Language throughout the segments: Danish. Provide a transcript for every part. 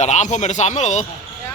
Er der arm på med det samme, eller hvad? Ja.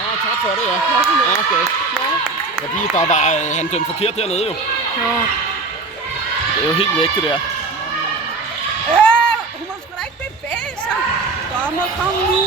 Ah, tak for det, ja. Ja, okay. Fordi der var, han dømte forkert dernede jo. Ja. Det er jo helt væk, det der. Hun må sgu da ikke bevæge sig. Dommer, kom nu.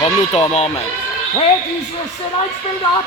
Kom nu, dommer, mand. Hey, de sætter ikke spillet op.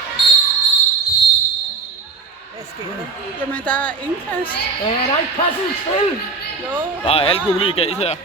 Hvad sker der? Jamen, der er indkast. Der er ikke passet et spil. Jo. Der er alt muligt galt her.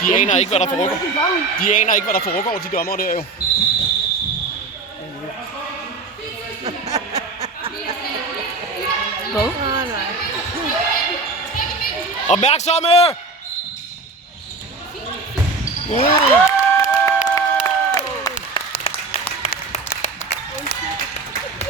De aner ikke, hvad der foregår. De aner ikke, hvad der foregår, de dommer der jo. Hvad? Nej. Opmærksomme!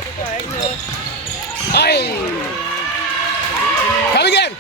Det gør ikke noget. Ej! Kom igen!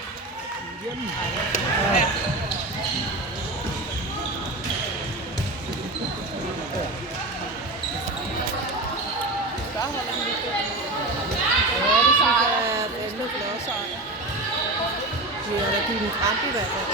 Det er da givet en kamp i hvert fald.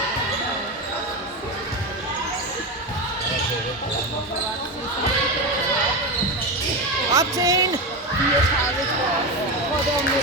Op til en! 34, tror jeg. Prøv at gå med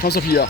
Kom så, Pia.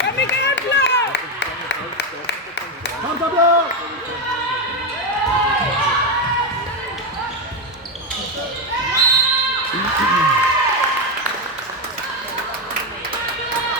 Kom igen, Blå! Kom så, Blå!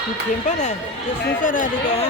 De kæmper da. Det synes jeg da, de gør.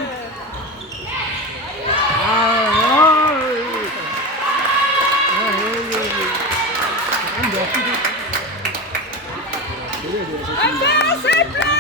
Kom så, se Blå!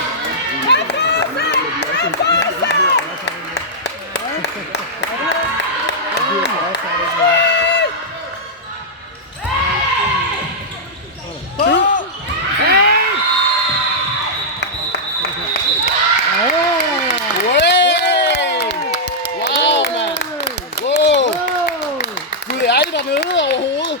Dernede overhovedet.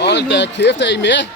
Hold da kæft, er I med?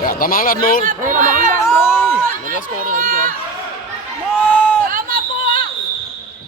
Ja, der mangler et mål. Men jeg scorer det rigtig godt.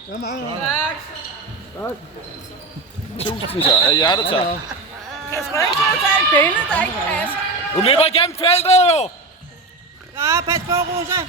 Hvad mangler Tak. Tusind tak. Ja, hjertet tak. Jeg skal ikke tage et billede, der ikke passer. Du løber igennem feltet jo! Ja, pas på, Rosa.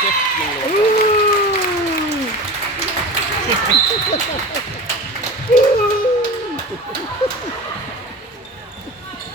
Kæft,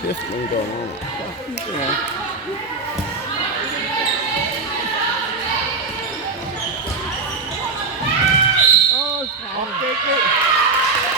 kæft, nogle dommer. Ja.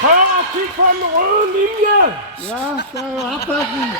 Prøv at kigge på den røde linje! Ja, der er jo opbakning.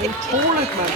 Det er utroligt, mand.